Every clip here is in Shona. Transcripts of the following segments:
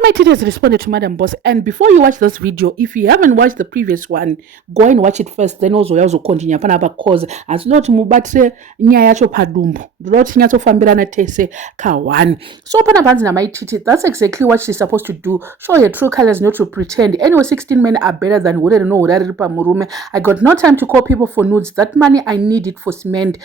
Almighty has responded to Madam Boss, and before you watch this video, if you haven't watched the previous one, go and watch it first, then also continue panapa cause as not mubatse nyaya yacho padumbu not nyatsofambirana tese ka one. So panabanzi na maititi, that's exactly what she's supposed to do. Show your true colors, not to pretend. Anyway, 16 men are better than whatever no uraripa murume. I got no time to call people for nudes. That money I need it for cement.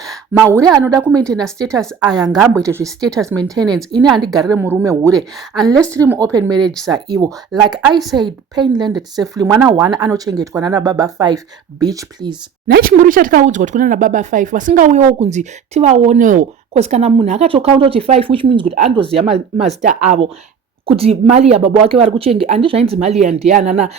Maure anoda ku maintain a status ayangambo ite status maintenance ine andigarire murume hure unless stream open marriage sa ivo. Like I said, pain landed safely. Mwana one anochengetwa nana baba 5. Bitch please. Naichimburi chatikaudzwa kuti kuna baba 5 vasingauyewo kunzi tivaonewo cause kana munhu akatokaunta kuti 5 which means kuti andoziva mazita avo kuti mali yababa wake vari kuchenge andizvainzi mali yandiyana na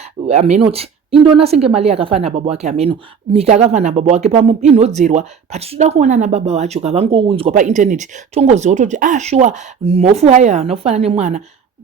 amenoti indona senge mali yakafana nababa wake ameno mika akafana nababa wake inodzerwa but toda kuona nababa wacho kavangounzwa painternet tongoziva kuti sure mhofu aya anofana nemwana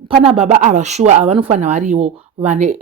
pana baba ava sure avanofana variwo vane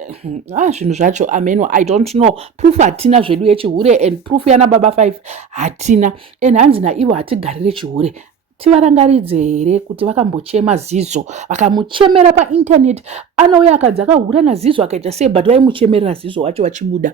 zvinhu zvacho ameno I don't know proof hatina zvedu yechihure and proof yana baba 5 hatina and hanzi naivo hatigarire chihure tivarangaridze here kuti vakambochema Zizo vakamuchemera painternet anouya akadzi akahura naZizo akaita sei but vaimuchemerera Zizo wacho vachibuda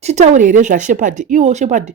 titaure here zvaShepherd iwo Shepherd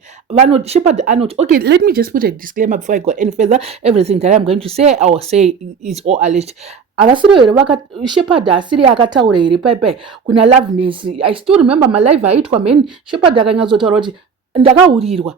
anoti okay, let me just put a disclaimer before I go any further. Everything that I'm going to say I will say is all alleged. Avasiri here Shepherd asiri akataura here pai kuna Loveness. I still remember my life aitwa men Shepherd akanyatsotaura kuti ndakahurirwa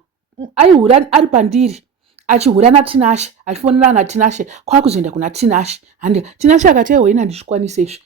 aihura ari pandiri achihura naTinashe achifonera naTinashe kwakuzoenda kuna Tinashe hande Tinashe akati ina ndizvikwanisezve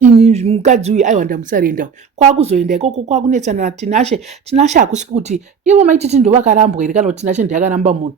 ini mukadzi uyu aiwanda musarenda kwakuzoenda ikoko kwakunetsana naTinashe hakusi kuti ivo maititi ndo vakarambwa here kana kuti Tinashe ndiakaramba munhu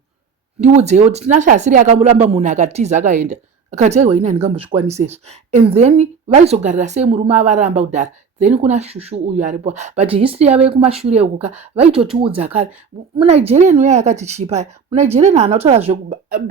ndiudzewo kuti Tinashe asiri akamuramba munhu akatiza akaenda akati ina ndingambozvikwanisezve and then vaizogarira sei murume avaramba kudhara then kuna shushu uyu aripo but history yavo yekumashure ukuka vaitotiudza kare muNigerian uya yakati chipa muNigerian anotaura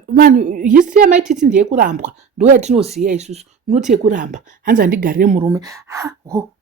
man history yamaititi ndeyekurambwa ndo yatinoziva isusu noti yekuramba hanzi handigarire murume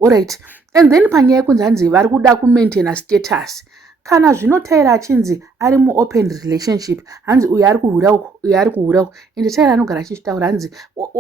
alright and then panyaya yekunzi hanzi vari kuda kumaintaina status kana zvinotaira achinzi ari muopen relationship hanzi uyu ari kuhura uko uyu ari kuhura uko ende taira anogara achitaura hanzi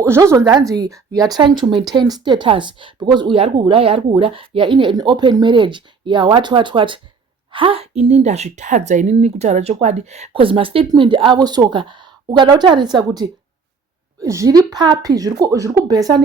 zvozonzi hanzi you are trying to maintain status because uyu ari kuhura ya in an open marriage ya what ini ndazvitadza inini kutaura chokwadi because mastatement avo soka ukada kutarisa kuti zviri papi zviri kubhesa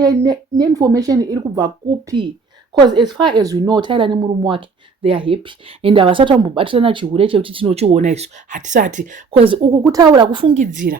neinformation iri kubva kupi because as far as we know Taira nemurume wake they are happy and havasati vambobatirana chihure chekuti tinochiona isu hatisati because uku kutaura kufungidzira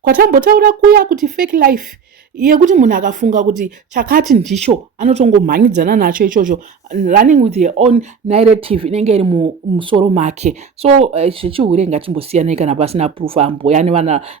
kwatambotaura kuya kuti fake life yekuti munhu akafunga kuti chakati ndicho anotongomhanyidzana nacho ichocho running with their own narrative inenge iri musoro make so zvechihure ngatimbosiyanai kana pasina proof amboya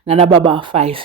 nana baba 5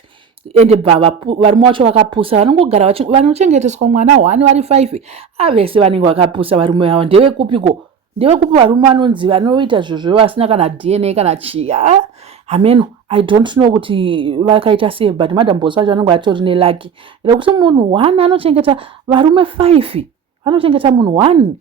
ende varume vacho vakapusa vanongogara vanochengeteswa mwana hwani vari 5 avese vanenge vakapusa varume vavo ndevekupiko ndevekupi varume vanonzi vanoita zvozvo vasina kana DNA kana chiya ameno I don't know kuti vakaita sei but Madam Boss vacho vanenge vatori nelaki rekuti munhu 1 anochengeta varume 5 vanochengeta munhu 1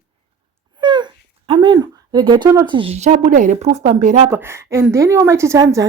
ameno regai tonoti zvichabuda here proof pamberi apa and then iwo maititi hanzi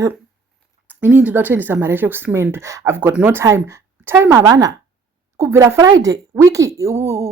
ini ndinoda kutoendesa mari yacho kucement I've got no time havana kubvira Friday wiki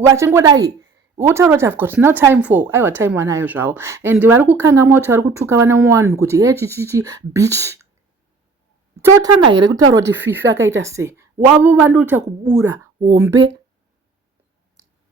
vachingodai votaura kuti I've got no time for aiwa time vanayo zvavo and vari kukangamwa kuti vari kutuka vana vanhu kuti chichichi beach totanga here kutaura kuti Fifi akaita sei wavo vandoita kubura hombe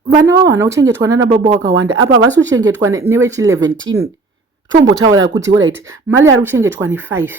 vana vavo vana kuchengetwa nana baba wakawanda apa vasi kuchengetwa nevechi11 tombotaura kuti alright mali ari kuchengetwa ne5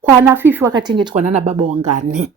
kwana Fifi wakachengetwa nana baba wangani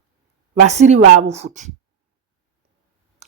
vasiri vavo futi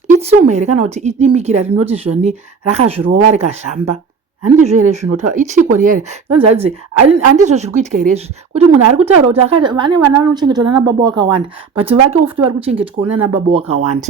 itsumere kana kuti idimikira rinoti zvoni rakazvirova rikazhamba handizvo here zvinotaura ichiko here nonzadzi handizvo zviri kuitika herezvi kuti munhu ari kutaura kuti vane vana vanochengetwa nana baba wakawanda but vake futi vari kuchengetwa nana baba wakawanda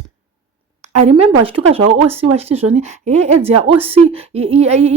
I remember vachituka zvavo osi vachiti zvoni edzi yaosi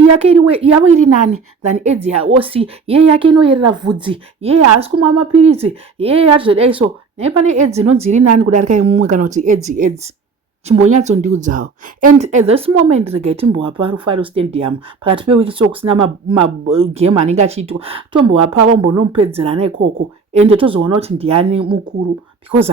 yake yavo iri nani than edzi yaosi yake inoyerera vhudzi haasi kumwa mapiritsi yazvodai so nai pane edzi inonzi iri nani kudarika imumwe kana kuti edzi chimbonyatsondiudzawo and at this moment regai timbovapa Rufaro Stadium pakati pewiki so kusina magame anenge achiitwa tombovapa vambonomupedzerana ikoko ende tozoona kuti ndiani mukuru because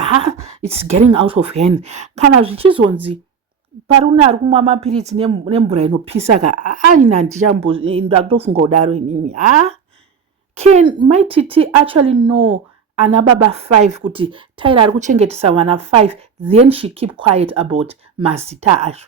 it's getting out of hand. Kana zvichizonzi parume ari kumwa mapiritsi nemvura inopisa aina ndakutofunga kudaro inini. Can Maititi actually know ana baba 5 kuti Tyler ari kuchengetesa vana 5, then she keep quiet about mazita acho?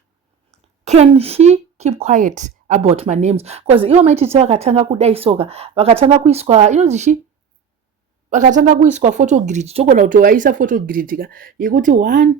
Can she keep quiet about my names? Because iwo Maititi vakatanga kudaisoka vakatanga kuiswa vakatanga kuiswa photo grid, togona kuti vaisa photo grid ka yekuti 1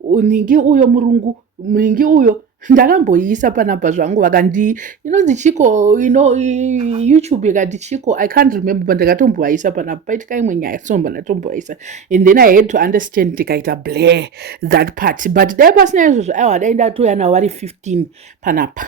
2 ningi uyo murungu ningi uyo. Ndakamboisa panapa zvangu vakandi inonzi chiko YouTube ikati chiko, I can't remember, but ndakatomboisa panapa paitika imwe nyaya ndatomboisa, and then I had to understand ndikaita blare that part. But dai pasina izvozvo aiwa dai ndatoya navo vari 15 panapa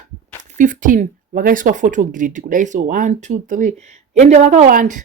15 vakaiswa photo grid kudai, so 1 2 3 ende vakawanda.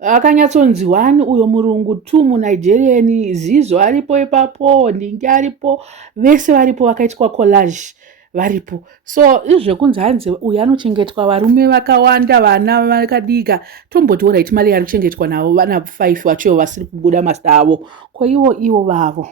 Akanyatsonzi 1 uyo murungu, 2 muNigerian, Zizo aripo ipapo, Ndingi aripo, vese varipo vakaitwa collage varipo. So izvekunzi hanzi uyu anochengetwa varume vakawanda, vana vakadika, tombotora iti mali arichengetwa navo vana 5 vacho vasiri kubuda mazita avo kwaivo vavo.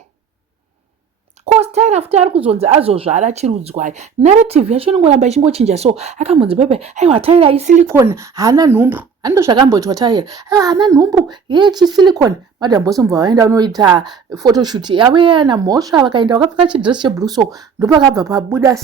Cause Tyler futi ari kuzonzi azozvara chirudzwai, narrative yacho inongoramba ichingochinja. So akambonzi pepe aiwa Tyler isilicone hana nhumbu, hando zvakamboitwa Tyler hana nhumbu yechisilicone. Madam Boss mva vaenda unoita photoshoot yavo yana mhosva, vakaenda vakapfeka chidress cheblue, so ndopakabva pabuda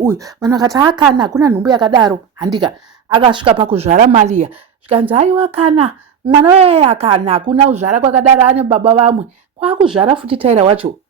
uyu vanhu vakati akana kuna nhumbu yakadaro handika. Akasvika pakuzvara Malia zvikanzi aiwa kana mwana weye akana hakuna kuzvara kwakadaro ane baba vamwe, kwakuzvara futi Tyler wacho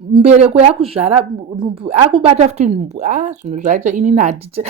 mbereko yakuzvara nhumbu akubata futi nhumbu. Zvinhu zvacho inini handiti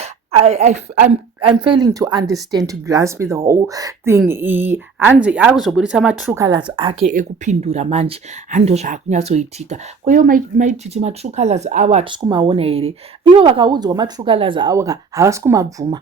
I'm failing to understand, to grasp the whole thing. Hanzi akuzobudisa matrue colors ake ekupindura manje, hando zvaakunyatsoitika. Kwaiyo Maititi matrue colors avo hatisi kumaona here? Ivo vakaudzwa matrue colors avo havasi kumabvuma.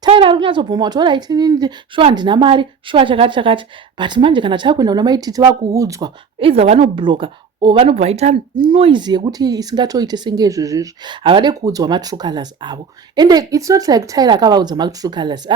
Tyler ari kunyatsobvuma kuti ora itinini shuwa handina mari, shuwa chakati, but manje kana takuenda kuna Maititi vakuudzwa either vanobloka o vanobva vaita noise yekuti isingatoite senge izvozvizvi, havade kuudzwa matrue colors avo. And it's not like Tyler akavaudza matrue colors,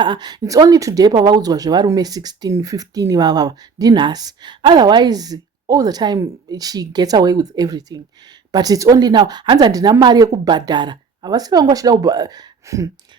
it's only today pavaudzwa zvevarume 16 15 vavava ndinhasi. Otherwise all the time she gets away with everything, but it's only now. Hanzi handina mari yekubhadhara, havasi vangu vachida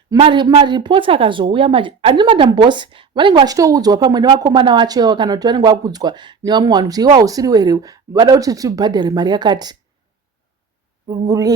marireports akazouya manje ani Madam Boss vanenge vachitoudzwa pamwe nevakomana vacho kana kuti vanenge vakudzwa nevamwe vanhu kuti iwa hausiri were vada kuti tibhadhare mari yakati,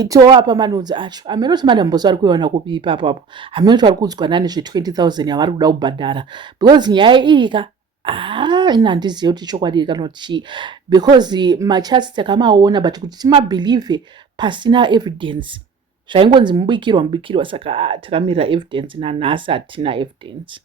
tovapa manodzi acho. Hamene kuti Madam Boss vari kuiwana kupi ipapo, hamene kuti vari kuudzwa nani zve20,000 yavari kuda kubhadhara, because nyaya iyi ini handizivi kuti chokwadi kana kuti chii, because machats takamaona but kuti timabhelieve pasina evidence zvaingonzi mubikirwa, saka takamirira evidence, nanhasi hatina evidence.